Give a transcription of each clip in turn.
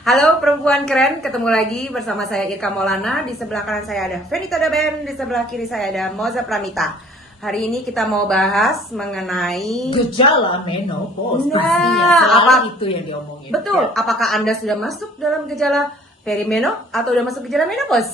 Halo perempuan keren, ketemu lagi bersama saya Irka Maulana. Di sebelah kanan saya ada Fenita Daben, di sebelah kiri saya ada Moza Pramita. Hari ini kita mau bahas mengenai gejala menopause. Nah, Pastinya selalu apa- itu yang diomongin. betul. Apakah Anda sudah masuk dalam gejala perimeno atau sudah masuk gejala menopause?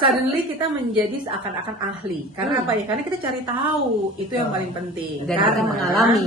Suddenly kita menjadi seakan-akan ahli. Karena apa ya? Karena kita cari tahu. Itu yang paling penting. Dan Karena- kita mengalami.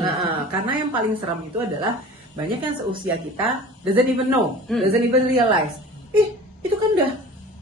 Karena yang paling seram itu adalah banyak yang seusia kita doesn't even know, doesn't even realize. Itu kan udah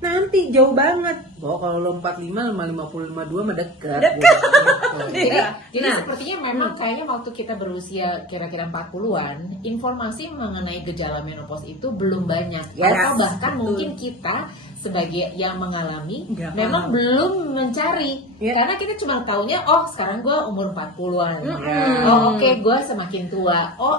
nanti jauh banget. Bahwa kalau lo 45, 50, 52 mah dekat. Dekat. Jadi Nah. sepertinya memang kayaknya waktu kita berusia kira-kira 40-an, informasi mengenai gejala menopause itu belum banyak. Yes, Atau bahkan betul. mungkin kita sebagai yang mengalami Nggak memang paham. belum mencari. Iya. Karena kita cuma taunya, oh sekarang gue umur 40-an. Mm-mm. Oh oke, gue semakin tua. Oh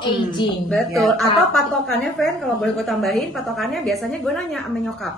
aging. Betul. Ya, Atau tapi- patokannya, Fen, kalau boleh gue tambahin, patokannya biasanya gue nanya sama nyokap.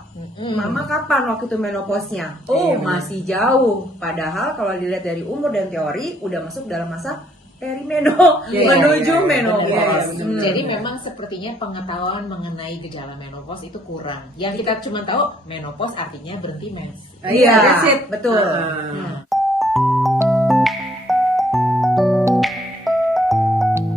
Mama kapan waktu itu menopause-nya? Oh, Iya, benar. masih jauh. Padahal kalau dilihat dari umur dan teori, udah masuk dalam masa perimeno Iya, menuju iya, iya, menopause. iya, iya, benar. Jadi memang sepertinya pengetahuan mengenai gejala menopause itu kurang. Yang kita cuma tahu menopause artinya berhenti mens. Iya, that's it. betul. Ah.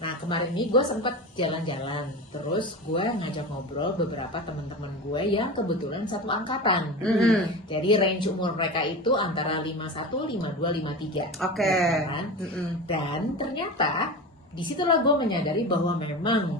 Nah kemarin ini gue sempet jalan-jalan, terus gue ngajak ngobrol beberapa teman-teman gue yang kebetulan satu angkatan. Mm-mm. Jadi range umur mereka itu antara 51, 52, 53. Oke. Ya kan? Mm-mm. Dan ternyata disitulah gue menyadari bahwa memang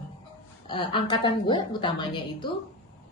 angkatan gue utamanya itu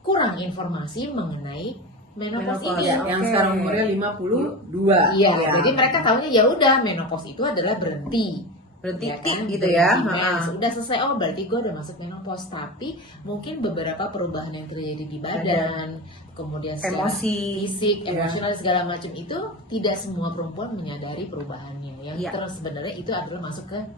kurang informasi mengenai menopause Menopause, ini. ya. Yang Oke. sekarang umurnya 52. Iya, Iya. jadi mereka tahunya ya udah menopause itu adalah berhenti. Berhenti Ya tik kan? gitu ya. Berhenti mens. Ha-ha. Udah selesai, oh berarti gue udah masuk menopause. Tapi mungkin beberapa perubahan yang terjadi di badan, kemudian secara Emosi. fisik, Iya. emosional segala macam itu tidak semua perempuan menyadari perubahannya. Yang Iya. terus sebenarnya itu adalah masuk ke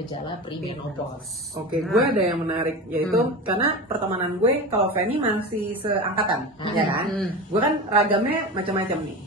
gejala premenopause. Oke, Nah. gue ada yang menarik yaitu karena pertemanan gue kalau Fanny masih seangkatan, ya kan? Gue kan ragamnya macam-macam nih.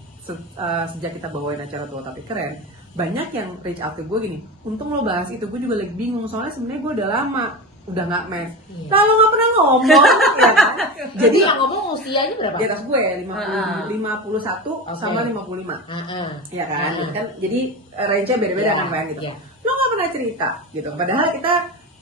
Sejak kita bawain acara Tua Tapi Keren, banyak yang reach out ke gue gini. Untung lo bahas itu, gue juga lagi bingung soalnya sebenarnya gue udah lama udah nggak mens. Iya. Nah, lo nggak pernah ngomong, ya kan? Jadi yang ngomong usianya berapa? Di atas gue 51 Oke. sama 55. Heeh. Ya kan? Heeh. Kan jadi range-nya beda-beda Iya, kan Fan gitu. iya. Lo gak pernah cerita gitu. Padahal kita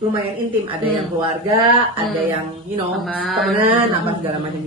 lumayan intim, ada yang keluarga, ada yang temenan, apa segala macam.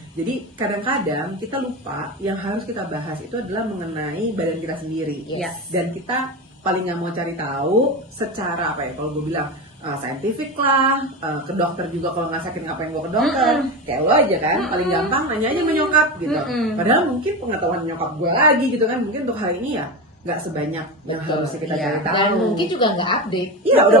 Jadi kadang-kadang kita lupa yang harus kita bahas itu adalah mengenai badan kita sendiri. Yes. Dan kita paling nggak mau cari tahu secara apa ya? Kalau gue bilang scientific lah, ke dokter juga kalau nggak sakit ngapain gue ke dokter, kayak lo aja kan, paling gampang nanya aja sama nyokap gitu. Padahal mungkin pengetahuan nyokap gue lagi gitu kan, mungkin untuk hari ini ya nggak sebanyak yang Betul. harusnya kita Iya. cari tahu. Dan mungkin juga nggak update. Iya udah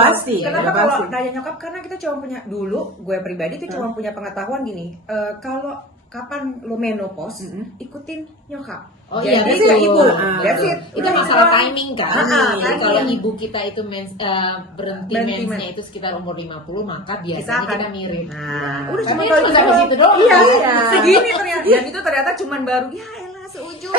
pasti. Kenapa udah kalau pasti. nanya nyokap? Karena kita cuma punya dulu, gue pribadi tuh cuma punya pengetahuan gini. Kalau kapan lo menopause, ikutin nyokap. Oh Jadi iya, dia betul. tidak ibu. Ah, That's Betul. it. Itu Lo masalah bilang, timing kan. timing. Jadi kalau ibu kita itu berhenti Berhenti mensnya itu sekitar umur 50, maka kita biasanya akan kita mirip. Nah, udah Tapi cuma itu tahu cuma gitu sampai situ doang. Iya, Iya. segini ternyata. Dan itu ternyata cuman baru ya elah seujung.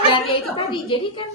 Dan ya itu tadi, jadi kan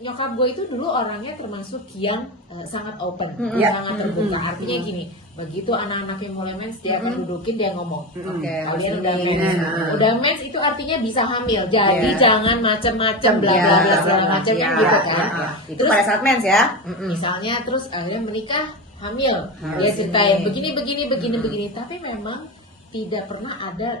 nyokap gue itu dulu orangnya termasuk yang sangat open, sangat terbuka. Artinya gini, begitu anak-anaknya mulai mens, dia akan dudukin, dia ngomong, Oke, kalian Mas udah ini. mens. Nah. Udah mens itu artinya bisa hamil. Jadi Iya. jangan macem-macem bla bla bla segala macam Iya, gitu kan. iya. Itu Terus pada saat mens ya. misalnya terus akhirnya menikah hamil, Harus dia ceritain ini. begini, tapi memang tidak pernah ada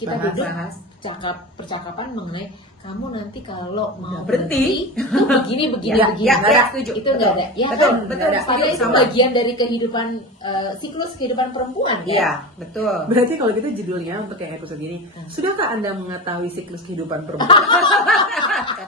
kita Bahas. duduk percakapan mengenai kamu nanti kalau mau Berhenti. itu begini Ya, ya, Nggak ada. setuju. Itu nggak ada ya Betul, kan? betul, Padahal setuju, itu sama. bagian dari kehidupan siklus kehidupan perempuan kan? Iya, betul. Berarti kalau gitu judulnya untuk yang episode ini, sudahkah Anda mengetahui siklus kehidupan perempuan?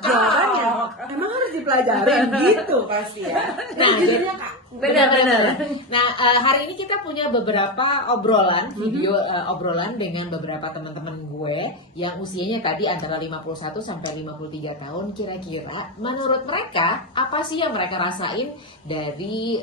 Jawabannya emang harus dipelajarin gitu pasti ya. Nah, Judulnya Kak. Benar-benar. Nah, hari ini kita punya beberapa obrolan, video obrolan dengan beberapa teman-teman gue yang usianya tadi antara 51 sampai 53 tahun. Kira-kira menurut mereka apa sih yang mereka rasain dari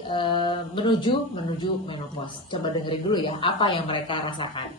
menuju menopause? Coba dengerin dulu ya, apa yang mereka rasakan.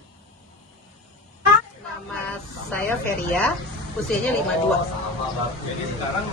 Nama saya Feria, usianya 52.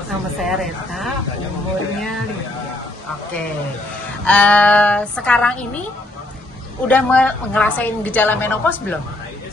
Nama saya Reta, umurnya 53. Oke. Sekarang ini udah ngerasain gejala menopause belum?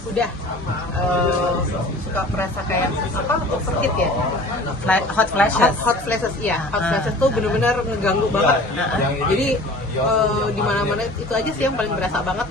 Udah suka merasa kayak apa overheat ya, Hot flashes. hot flashes iya, hot flashes tuh bener-bener ngeganggu banget. Jadi di mana-mana itu aja sih yang paling berasa banget.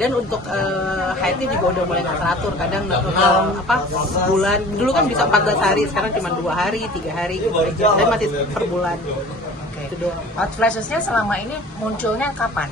Dan untuk haidnya juga udah mulai nggak teratur, kadang sebulan dulu kan bisa 14 hari, sekarang cuma 2 hari 3 hari gitu aja, dan masih per bulan. Itu doang. Hot flashesnya selama ini munculnya kapan?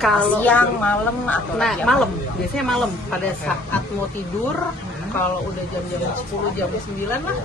Kalau Siang, malam, atau Nah, lagi apa? malam, biasanya malam pada saat mau tidur, kalau udah jam-jam 10, jam 9 lah,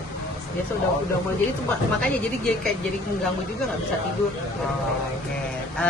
biasa udah mulai jadi tuh, makanya jadi kayak jadi mengganggu juga, nggak bisa tidur. Oke.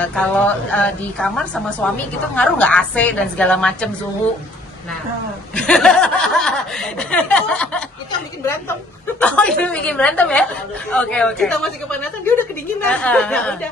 Kalau di kamar sama suami gitu ngaruh nggak AC dan segala macam suhu? Nah, itu yang bikin berantem. Oh, itu bikin berantem ya? Oke. Kita masih kepanasan, dia udah kedinginan. Ya udah.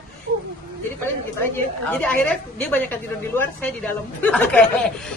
Jadi paling begitu aja. Jadi akhirnya dia banyak tidur di luar, saya di dalam. Oke.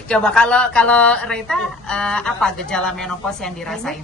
Coba kalau Rita apa gejala menopause yang dirasain?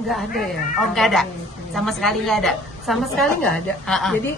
Nggak ada ya. Oh, nggak ada. Sama sekali nggak ada. Sama sekali nggak ada. Ha-ha. Jadi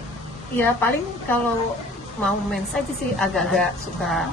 ya paling kalau mau mens aja sih agak-agak suka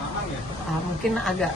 mungkin agak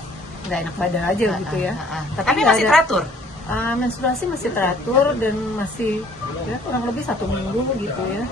nggak enak badan aja gitu ya. Tapi nggak masih ada. teratur. Menstruasi masih teratur dan masih ya kurang lebih 1 minggu gitu ya.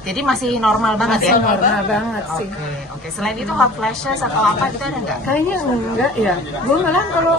Jadi masih normal banget Masih ya? normal banget sih. Oke. Selain itu hot flashes atau apa gitu ada nggak? Kayaknya enggak ya. Gue malah kalau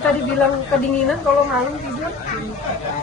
tadi bilang kedinginan kalau malam tidur,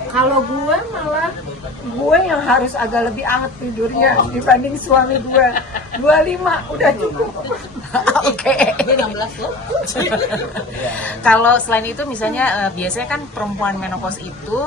kalau gue malah gue yang harus agak lebih anget tidurnya dibanding suami gue. 25 udah cukup. Oke. Dia 16 loh. Kalau selain itu misalnya biasanya kan perempuan menopause itu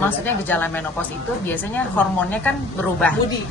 maksudnya gejala menopause itu biasanya hormonnya kan berubah. Moody.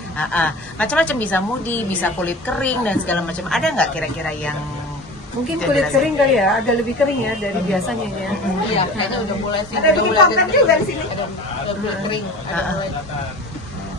Macam-macam, bisa moody, bisa kulit kering dan segala macam. Ada nggak kira-kira yang Mungkin Jadi kulit rasanya- kering kali ya, agak lebih kering ya dari biasanya ya. Iya, kayaknya udah mulai sih. Ada Udah bikin mulai konten juga di sini. Ada mulai kering. Ada mulai.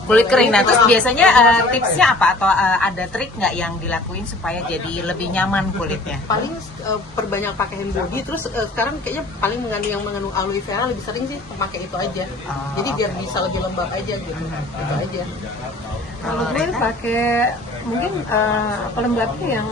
kulit kering? Nah, terus biasanya tipsnya apa atau ada trik nggak yang dilakuin supaya jadi lebih nyaman kulitnya? Paling perbanyak pakai hand body, terus sekarang kayaknya paling mengandung aloe vera lebih sering sih pakai itu aja. Jadi biar bisa lebih lembab aja gitu. Itu aja. Kalau gue pakai mungkin pelembabnya yang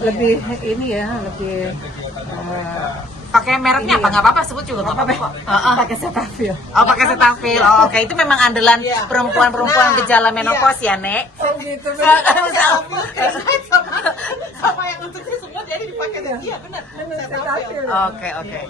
lebih ini ya, lebih Pakai mereknya apa? Nggak apa-apa, sebut juga nggak apa-apa. pakai Cetaphil. Oh, pakai Cetaphil. Oh, oke, itu memang andalan perempuan-perempuan gejala menopause ya, Nek? Oh gitu. Sama yang untuk semua jadi dipakai dia benar. Cetaphil. Oke.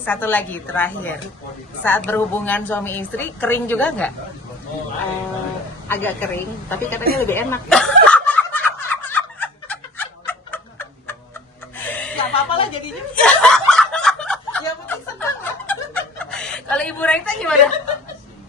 Satu lagi terakhir. Saat berhubungan suami istri kering juga nggak? Agak kering, tapi katanya lebih enak. Gak apa-apa lah jadinya. Yang penting senang lah. Kalau Ibu Raita gimana?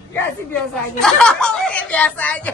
Gak sih biasa aja. Oke, biasa aja.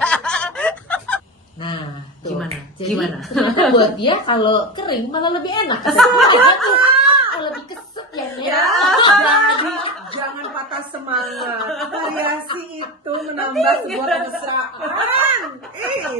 Nah, Gimana? Jadi, Gimana? ternyata buat dia kalau kering malah lebih enak. Kalau lebih keset ya, Nek. Jadi jangan patah semangat. Variasi itu menambah sebuah kemesraan.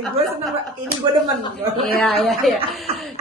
Gue seneng banget. Ini gue demen. Iya.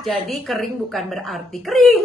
Jadi kering bukan berarti kering.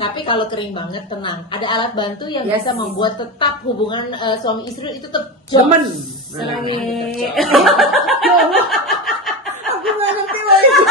Tapi kalau kering banget tenang, ada alat bantu yang Yes. bisa membuat tetap hubungan suami istri itu tetap Demen. Senangi. Aku gak ngerti loh itu.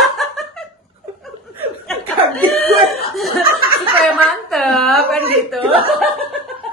Supaya mantep kan gitu.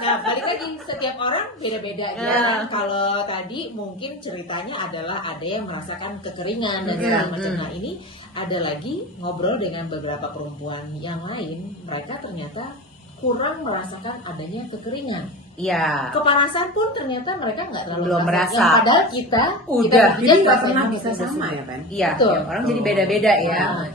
Nah, balik lagi, setiap orang beda-beda ya. Kan? Kalau tadi mungkin ceritanya adalah ada yang merasakan kekeringan dan segala macam. Nah, ini ada lagi ngobrol dengan beberapa perempuan yang lain, mereka ternyata kurang merasakan adanya kekeringan. Iya. Kepanasan pun ternyata mereka nggak terlalu Belum merasa. Yang padahal kita Udah, bertiga Jadi gak ngerasain pernah banget bisa sensasi. sama ya, Pen? Iya, Betul. tiap orang jadi beda-beda ya. Nah,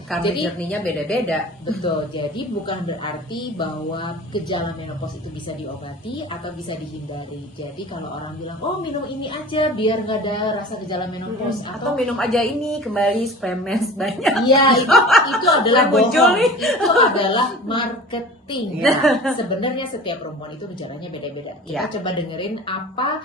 Karena jadi- journey-nya beda-beda. Betul, jadi bukan berarti bahwa gejala menopause itu bisa diobati atau bisa dihindari. Jadi kalau orang bilang, oh minum ini aja biar nggak ada rasa gejala menopause, Atau minum aja ini kembali supaya mens banyak. iya itu adalah Muncul bohong, nih. itu adalah marketing. Iya. Nah, sebenarnya setiap perempuan itu gejalanya beda-beda. Kita Iya. coba dengerin apa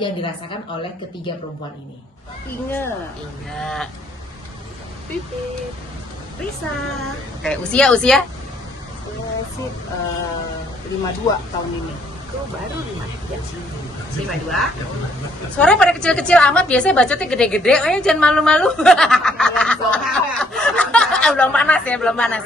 yang dirasakan oleh ketiga perempuan ini. Ingat. Pipit. Risa. Oke, usia? Saya sih 52 tahun ini. itu baru 53. 52. Suaranya pada kecil-kecil amat, biasanya bacotnya gede-gede. Oh ya, jangan malu-malu. Belum panas ya, belum panas.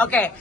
Oke,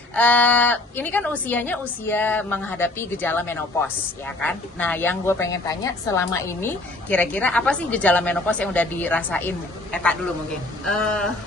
ini kan usianya usia menghadapi gejala menopause, ya kan? Nah, yang gue pengen tanya, selama ini kira-kira apa sih gejala menopause yang udah dirasain? Eta dulu mungkin.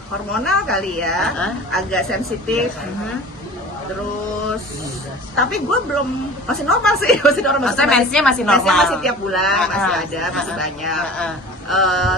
Hormonal kali ya, agak sensitif. Terus, tapi gue belum, masih normal sih, masih normal. Maksudnya mensnya masih normal? Mensnya masih tiap bulan, masih ada, masih banyak.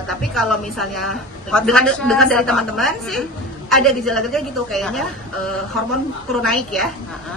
Tapi kalau misalnya dengar dari teman-teman sih, ada gejala-gejala gitu kayaknya hormon turun naik ya.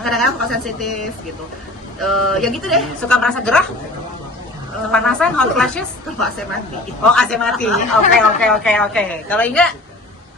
Kadang-kadang suka sensitif gitu. Ya gitu deh. Suka merasa gerah? Kepanasan, hot flashes? AC mati. Oh, AC mati. Oke. Kalau enggak?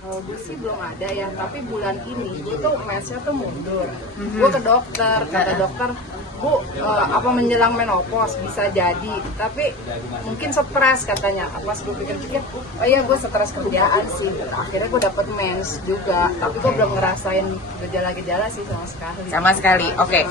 Kalau gue sih belum ada ya, tapi bulan ini gue tuh mensnya tuh mundur. Gue ke dokter, kata dokter, Bu, apa menjelang menopause bisa jadi, tapi mungkin stres katanya. Pas gue pikir-pikir, oh iya gue stres kerjaan sih. Akhirnya gue dapet mens juga, tapi gue belum ngerasain gejala-gejala sih sama sekali. Sama sekali, oke.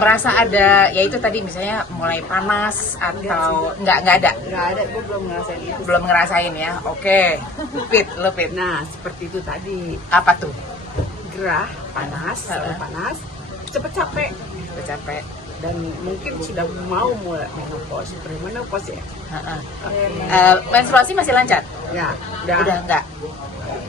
Merasa ada, ya itu tadi misalnya mulai panas atau nggak ada? Nggak ada, gue belum ngerasain itu. Belum ngerasain ya, oke. Pit, lo Pit. Nah, seperti itu tadi, Apa tuh? gerah, panas, cepet capek. Capek. Dan mungkin sudah mau mulai menopause, premenopause ya. Menstruasi masih lancar? Ya, Udah enggak?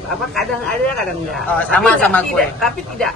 apa kadang ada kadang enggak. Oh, sama Tapi gue. Tapi tidak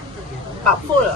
full.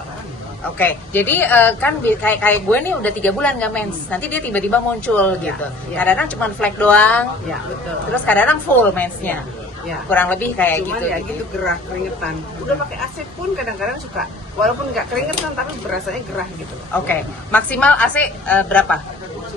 Oke, jadi kan kayak gue nih udah 3 bulan nggak mens, nanti dia tiba-tiba muncul gitu. ya. Kadang-kadang cuma flek doang, Ya, betul. terus kadang-kadang full mensnya. Ya. Kurang lebih kayak Cuman gitu. ya gitu gerah keringetan. Udah pakai AC pun kadang-kadang suka, walaupun nggak keringetan tapi berasanya gerah gitu. Oke, maksimal AC berapa?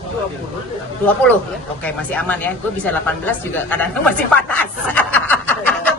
20. 20? Oke, masih aman ya. Gue bisa 18 juga, kadang-kadang masih panas.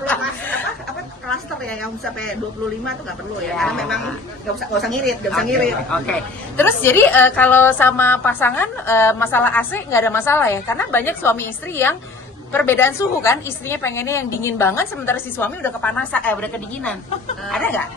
Belum apa cluster ya yang sampai 25 tuh nggak perlu ya, karena memang nggak usah ngirit, Oke. Terus jadi kalau sama pasangan masalah AC nggak ada masalah ya, karena banyak suami istri yang perbedaan suhu kan, istrinya pengennya yang dingin banget sementara si suami udah kepanasan, udah kedinginan. Ada nggak?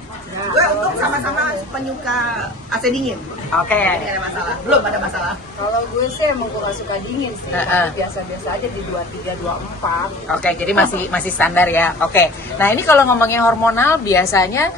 Gue untuk sama-sama penyuka AC dingin. Oke. Nggak ada masalah, belum ada masalah. Kalau gue sih emang gue gak suka dingin sih, biasa-biasa aja di 23, 24. Oke, jadi masih standar ya. Oke. Nah, ini kalau ngomongin hormonal biasanya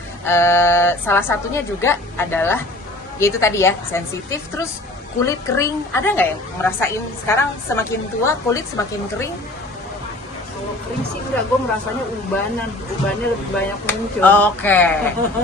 salah satunya juga adalah yaitu tadi ya, sensitif, terus kulit kering. Ada nggak yang merasain sekarang semakin tua kulit semakin kering? Kalau kering sih enggak, gue merasanya ubannya lebih banyak muncul. Oke.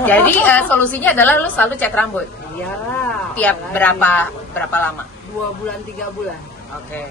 Jadi solusinya adalah lu selalu cat rambut. Iyalah. Tiap berapa lama? 2 bulan, 3 bulan. Oke.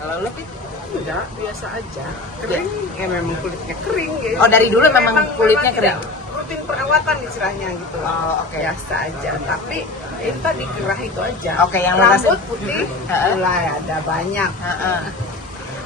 Kalau lu Pit? Enggak, biasa aja. Kering, ya memang kulitnya kering ya. Oh, dari dulu memang kulitnya kering? Rutin perawatan istilahnya gitu. Oh, oke. Biasa aja, tapi itu tadi gerah itu aja. Oke, yang lu rambut rasain- putih, Heeh. mulai ada banyak.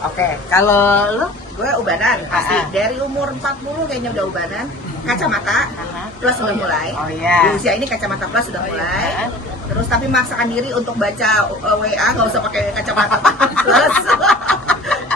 Oke. Kalau lu? Gue ubanan pasti dari umur 40 kayaknya udah ubanan. Kacamata plus sudah mulai. Oh iya. Di usia ini kacamata plus sudah mulai. Terus tapi maksakan diri untuk baca WA, nggak usah pakai kacamata plus.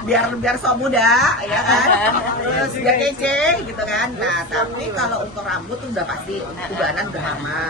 biar so muda ya kan. Terus biar kece gitu kan. Nah, tapi kalau untuk rambut tuh udah pasti ubanan udah lama.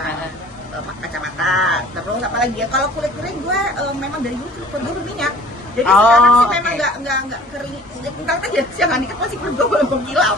Pakai kacamata. Terus apalagi ya kalau kulit kering gue memang dari dulu kulit gue berminyak. Jadi sekarang sih memang nggak kering. Entar aja jangan dikit masih kulit gue mengkilap.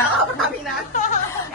Pertamina.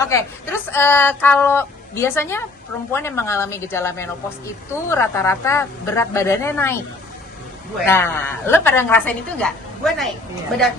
Oke, terus kalau biasanya perempuan yang mengalami gejala menopause itu rata-rata berat badannya naik. Gue. Nah, lo pada ngerasain itu nggak? Gue naik.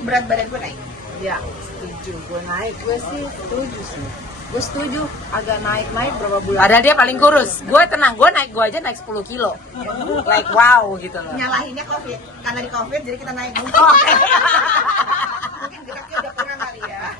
Berat badan gue naik. Ya, setuju. Gue naik, gue sih setuju sih. Gue setuju, agak naik berapa bulan. Padahal dia paling kurus. Gue tenang, gue aja naik 10 kilo. Like wow gitu loh. Nyalahinnya COVID. Karena di COVID jadi kita naik. Mungkin geraknya udah kurang kali ya.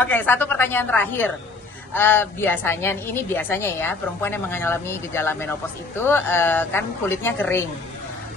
Oke, satu pertanyaan terakhir. Biasanya ya perempuan yang mengalami gejala menopause itu kan kulitnya kering,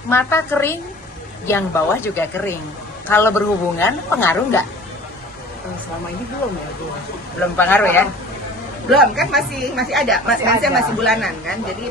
mata kering, yang bawah juga kering. Kalau berhubungan pengaruh nggak? Selama ini belum ya gue. Belum pengaruh ya? Belum kan masih ada. Masih bulanan kan. Jadi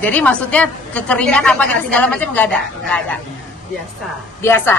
Jadi maksudnya kekeringan Tidak, apa gitu segala macam nggak ada? Nggak ada. Biasa.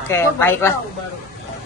Oke, baiklah.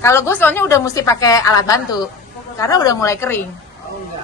Kalau gue soalnya udah mesti pakai alat bantu karena udah mulai kering.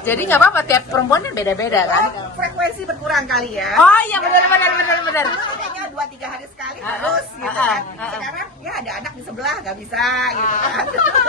Jadi nggak apa-apa, tiap perempuan kan beda-beda kan? Frekuensi berkurang kali ya. Oh iya benar. Kayaknya 2-3 hari sekali harus gitu kan. Sekarang ya ada anak di sebelah nggak bisa gitu kan.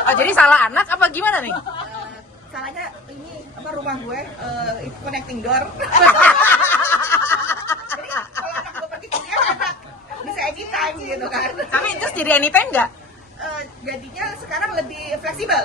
Oh jadi salah anak apa gimana nih? Salahnya ini apa rumah gue itu connecting door. Jadi kalau anak gue pergi kuliah anak bisa anytime gitu kan. Tapi terus jadi anytime nggak? Jadinya sekarang lebih fleksibel.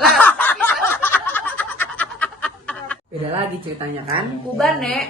Beda lagi ceritanya kan. Uban, Nek.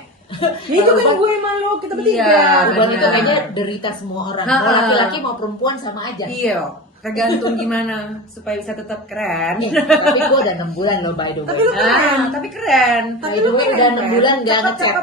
Ya itu kan gue malu kita bertiga. Iya, uban bener. itu kayaknya derita semua orang. Mau laki-laki mau perempuan sama aja. Iya, tergantung gimana supaya bisa tetap keren. Nih, tapi gue udah 6 bulan loh by the way. Tapi lu keren. Tapi keren. By the way udah 6 bulan gak ngechat.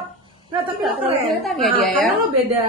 Nah tapi lo terlalu keren. kelihatan ya dia ya. Karena lo beda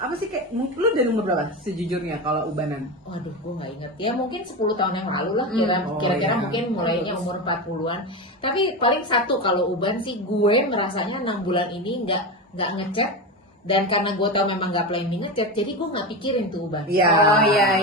apa sih kayak lu dari umur berapa sejujurnya kalau ubanan? Waduh, gue gak inget. Ya mungkin 10 tahun yang lalu lah iya. kira-kira mungkin mulainya umur 40-an. Tapi paling satu kalau uban sih gue merasanya 6 bulan ini nggak ngechat. Dan karena gue tau memang gak planning ngechat, jadi gue gak pikirin tuh uban. Iya,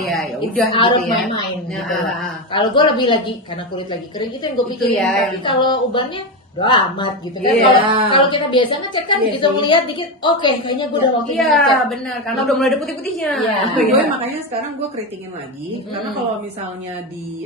ya udah Out gitu of ya. my mind gitu. Nah, Kalau gue lebih lagi karena kulit lagi kering itu yang gue pikirin. ya. Tapi kalau ubannya udah amat gitu kan. Iya. Kalau kita biasa ngechat kan Iya begitu sih. ngeliat dikit, oke kayaknya gue udah waktunya Iya, ngechat. benar. Karena udah mulai ada putih-putihnya. Iya. Gue makanya sekarang gue kritingin lagi karena kalau misalnya di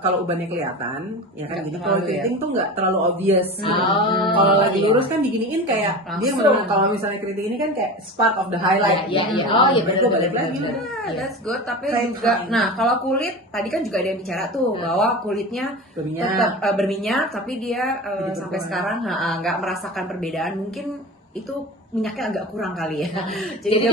kalau ubannya kelihatan ya kan Nggak jadi kalau terlalu keriting tuh nggak terlalu obvious gitu. Oh, Kalau lagi iya. lurus kan diginiin kayak dia Langsung. memang kalau misalnya keriting ini kan kayak part of the highlight. Iya, iya. Oh iya benar Gue balik benar, lagi benar. Nah, Iya. that's good. Tapi Same juga, time. nah kalau kulit tadi kan juga ada yang bicara tuh bahwa kulitnya Berminyak. tetap berminyak, tapi dia Jadi sampai berkurang. sekarang nggak merasakan perbedaan. Mungkin itu minyaknya agak kurang kali ya. Jadi dia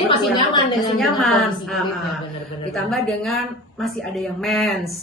masih berkurang, nyaman masih dengan nyaman. kondisi kulitnya, benar-benar. Ditambah dengan masih ada yang mens.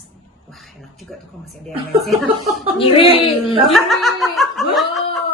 Wah enak juga tuh kalau masih ada yang mens ya. Ngiri.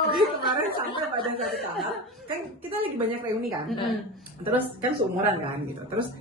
Jadi kemarin sampai pada satu tahap kan kita lagi banyak reuni kan, terus kan seumuran kan gitu, terus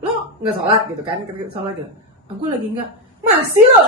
lo nggak sholat gitu kan, sholat gitu, aku lagi nggak, masih lo,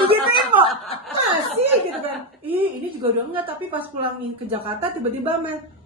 digituin kok, masih gitu kan, ini juga udah enggak, tapi pas pulangin ke Jakarta tiba-tiba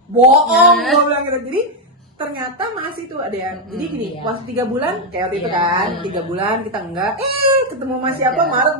bohong, gue bilang gitu, jadi ternyata masih tuh ada yang, jadi gini, iya. pas 3 bulan kayak waktu itu kan, 3 bulan kita enggak, ketemu masih apa Maret,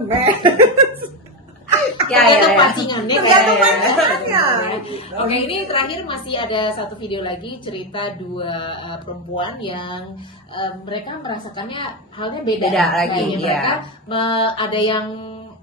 Ternyata pancingannya Ternyata kayak- pancingannya. Oke, ini terakhir masih ada satu video lagi cerita dua perempuan yang mereka merasakannya halnya beda. Beda lagi, Kayaknya iya. mereka ada yang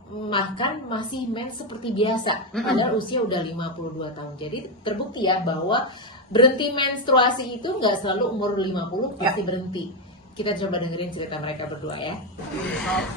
makan masih mens seperti biasa, padahal usia udah 52 tahun. Jadi terbukti ya bahwa berhenti menstruasi itu nggak selalu umur 50 pasti berhenti. Kita coba dengerin cerita mereka berdua ya.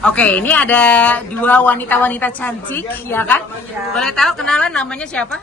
Oke, ini ada dua wanita-wanita cantik, ya kan? Boleh tahu kenalan namanya siapa?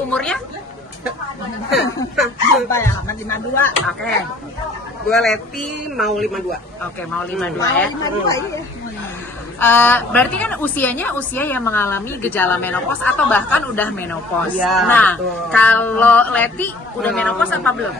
Umurnya? Apa ya? 52. Oke. Gue Leti mau 52. Oke, mau 52 ya. 52 iya. Berarti kan usianya usia yang mengalami gejala menopause atau bahkan udah menopause. Iya, Nah, betul. kalau Leti udah menopause apa belum?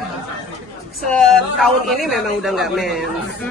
Setahun ini memang udah nggak mens.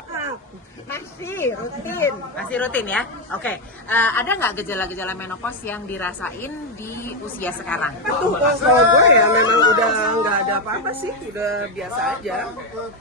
Masih rutin. Masih rutin ya? Oke. Ada nggak gejala-gejala menopause yang dirasain di usia sekarang? Tuh kalau gue ya memang udah nggak ada apa-apa sih, udah biasa aja.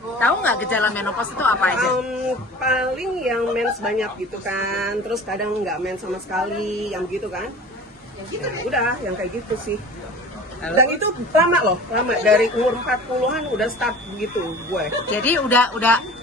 Tahu nggak gejala menopause itu apa aja? Paling yang mens banyak gitu kan, terus kadang nggak mens sama sekali, yang gitu kan. Ya, udah, yang kayak gitu sih. Dan itu lama dari umur 40-an udah start begitu gue. Jadi udah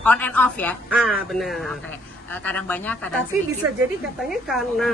on and off ya? Benar. Oke. Kadang banyak, kadang Tapi sedikit. bisa jadi katanya karena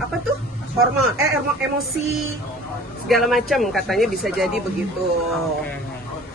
apa tuh hormon, emosi segala macam katanya bisa jadi begitu.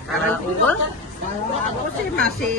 Kalau Unggul? Aku sih masih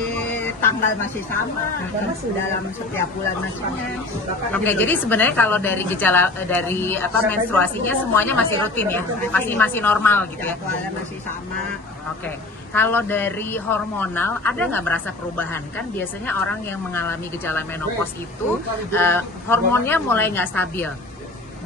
tanggal masih sama karena sudah dalam setiap bulan menstruasi. Oke, jadi sebenarnya kalau dari gejala dari menstruasinya semuanya masih rutin ya, masih normal gitu ya. Jadwalnya masih sama. Oke, kalau dari hormonal ada nggak merasa perubahan? Kan biasanya orang yang mengalami gejala menopause itu hormonnya mulai nggak stabil,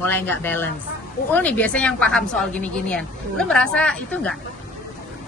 mulai nggak balance. Uul nih biasanya yang paham soal gini-ginian. Lu merasa itu nggak?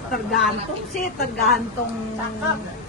Tergantung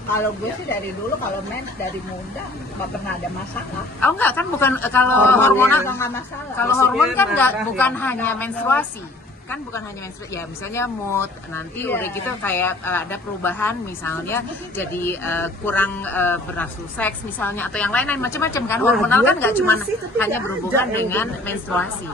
kalau gue sih dari dulu kalau mens dari muda nggak pernah ada masalah. Oh enggak kan bukan kalau hormonal. Nggak masalah. Kalau hormon kan nggak bukan hanya menstruasi. kan bukan hanya menstruasi, ya misalnya mood, nanti udah gitu kayak ada perubahan misalnya jadi kurang bernafsu seks misalnya, atau yang lain-lain macam-macam kan. Hormonal kan nggak cuma hanya berhubungan dengan menstruasi.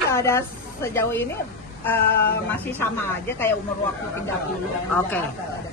Nggak ada sejauh ini, masih sama aja kayak umur waktu 30. Oke.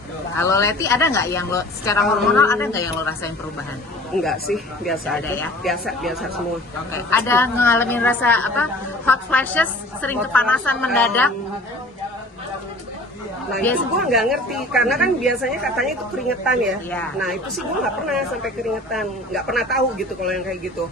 Kalau Leti ada nggak yang lo secara hormonal, ada nggak yang lo rasain perubahan? Enggak sih, biasa Ada aja. ya? Biasa semua. Oke. Ada ngalamin rasa apa? Hot flashes, sering kepanasan mendadak? Nah itu gue nggak ngerti, karena kan biasanya katanya itu keringetan ya. Iya. Nah itu sih gue nggak pernah sampai keringetan, nggak pernah tahu gitu kalau yang kayak gitu.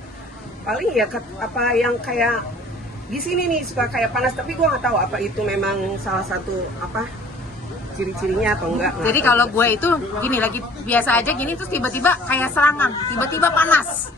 Paling ya apa yang kayak di sini nih suka kayak panas, tapi gue nggak tahu apa itu memang salah satu apa ciri-cirinya atau enggak. Jadi kalau gue itu gini, lagi biasa aja gini terus tiba-tiba kayak serangan, tiba-tiba panas,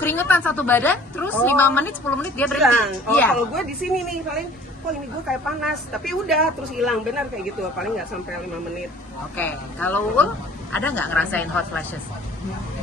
keringetan satu badan, terus 5 menit 10 menit dia berhenti. Hilang. Oh, Iya. kalau gue di sini nih paling, kok ini gue kayak panas, tapi udah terus hilang, benar kayak gitu, paling nggak sampai 5 menit. Oke. Kalau Ul ada nggak ngerasain hot flashes?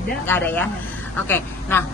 Nggak ada ya. Oke. Nah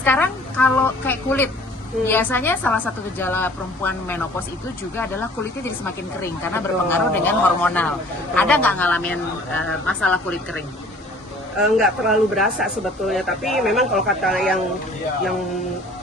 sekarang kalau kayak kulit. Biasanya salah satu gejala perempuan menopause itu juga adalah kulitnya jadi semakin kering karena berpengaruh dengan hormonal. Ada nggak ngalamin masalah kulit kering? Nggak terlalu berasa sebetulnya, tapi memang kalau kata yang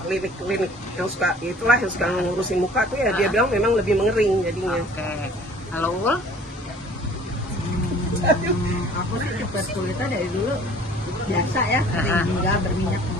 klinik yang suka itulah yang suka ngurusin muka tuh ya dia bilang memang lebih mengering jadinya. Oke. Kalau Ul? Aku sih tipe kulitnya dari dulu biasa ya, kering enggak, berminyak enggak.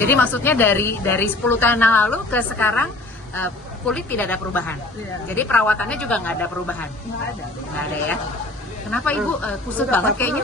Jadi maksudnya dari 10 tahun yang lalu ke sekarang kulit tidak ada perubahan. Jadi perawatannya juga nggak ada perubahan. Nggak ada ya. Kenapa Ibu kusut banget kayaknya?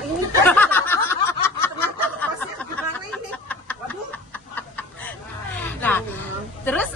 Nah, terus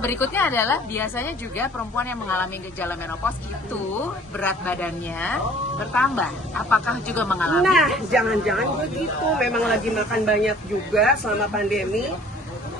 berikutnya adalah biasanya juga perempuan yang mengalami gejala menopause itu berat badannya bertambah. Apakah juga mengalami? Nah, jangan-jangan gue gitu, memang lagi makan banyak juga selama pandemi,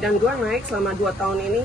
dan gue naik selama 2 tahun ini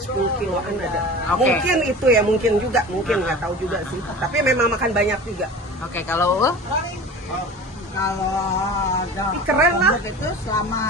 10 kiloan ada. Oke. Mungkin itu ya, mungkin juga, mungkin nggak tahu juga sih. Tapi memang makan banyak juga. Oke, kalau Ul? Kalau Keren lah. itu selama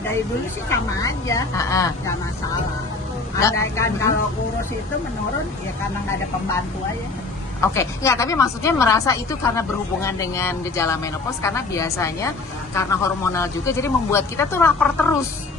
dari dulu sih sama aja, nggak masalah. Andaikan kalau kurus itu menurun ya karena nggak ada pembantu aja. Oke, nggak, tapi maksudnya merasa itu karena berhubungan dengan gejala menopause, karena biasanya karena hormonal juga, jadi membuat kita tuh lapar terus.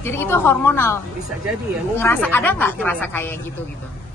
Jadi itu hormonal. Bisa jadi ya. Mungkin Ngerasa ya, ada nggak mungkin ngerasa ya. kayak gitu?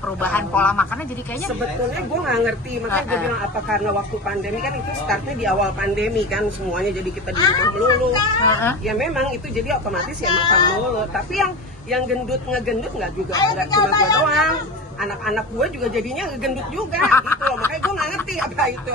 Perubahan pola makannya jadi kayaknya. Sebetulnya gue nggak ngerti, makanya gue bilang apa karena waktu pandemi kan itu startnya di awal pandemi kan semuanya jadi kita di rumah melulu. Ya memang itu jadi otomatis ya makan melulu. Tapi yang ngegendut nggak juga, nggak cuma gue doang. Anak-anak gue juga jadinya ngegendut juga gitu loh. Makanya gue nggak ngerti apa itu.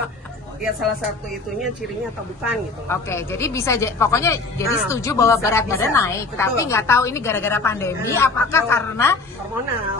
Ya salah satu itunya cirinya atau bukan gitu. Oke, jadi bisa pokoknya jadi setuju bahwa bisa, berat badan bisa. naik, Betul. tapi nggak tahu ini gara-gara pandemi, apakah karena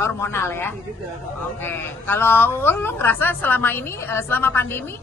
Hormonal ya? juga. Oke, kalau lo ngerasa selama ini selama pandemi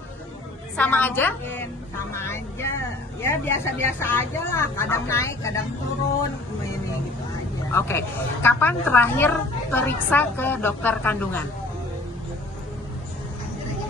sama aja? Sama aja, ya biasa-biasa aja lah. Kadang naik, kadang turun, ini gitu aja. Oke, kapan terakhir periksa ke dokter kandungan?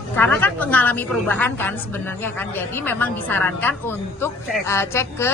Karena kan mengalami perubahan kan sebenarnya kan, jadi memang disarankan untuk cek ke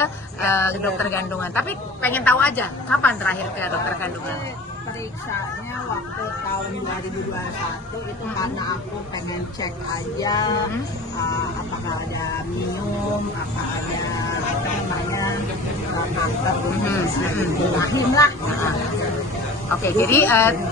dokter kandungan. Tapi pengen tahu aja kapan terakhir ke dokter kandungan? Periksanya waktu tahun 2021 itu karena aku pengen cek aja apakah ada minum, apa ada apa namanya kanker rahim lah. Oke, jadi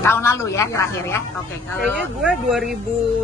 tahun lalu ya terakhir ya. Oke, Kayaknya gue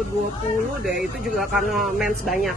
2020 deh, itu juga karena mens banyak.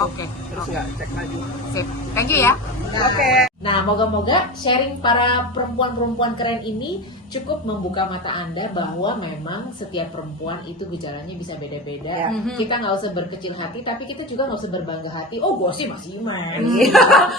Oke, Terus nggak cek lagi. sip. Thank you ya. Oke. Nah, moga-moga sharing para perempuan-perempuan keren ini cukup membuka mata Anda bahwa memang setiap perempuan itu gejalanya bisa beda-beda. Kita nggak usah berkecil hati, tapi kita juga nggak usah berbangga hati. Oh, gue sih masih iman.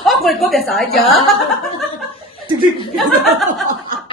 Oh, kulit gue biasa aja.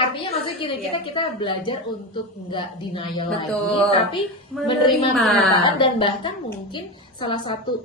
Artinya maksudnya kita belajar untuk nggak denial Betul. lagi, tapi menerima kenyataan, dan bahkan mungkin salah satu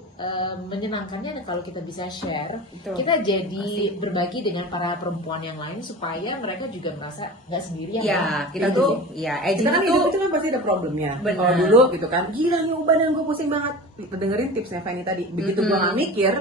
menyenangkannya kalau kita bisa share, kita jadi berbagi dengan para perempuan yang lain supaya mereka juga merasa nggak sendirian. Ya, kita tuh, ya, Kita kan hidup itu kan pasti ada problemnya. Benar. Kalau dulu gitu kan, gila nih badan gue pusing banget. Dengerin tipsnya Fanny tadi. Begitu gue nggak mikir,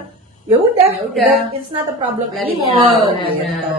ya udah, it's not a problem anymore. Benar. Gitu.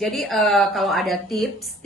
Jadi kalau ada tips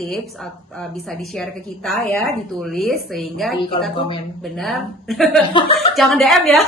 bisa di-share ke kita ya, ditulis sehingga Di kita kolom tuh komen. benar. Jangan DM ya.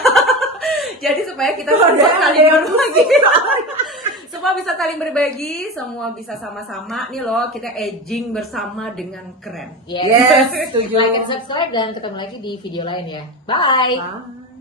Jadi supaya kita berdua saling berbagi. Semua bisa saling berbagi, semua bisa sama-sama nih loh, kita aging bersama dengan keren. Yes, setuju. Like and subscribe dan ketemu lagi di video lain ya. Bye. Bye.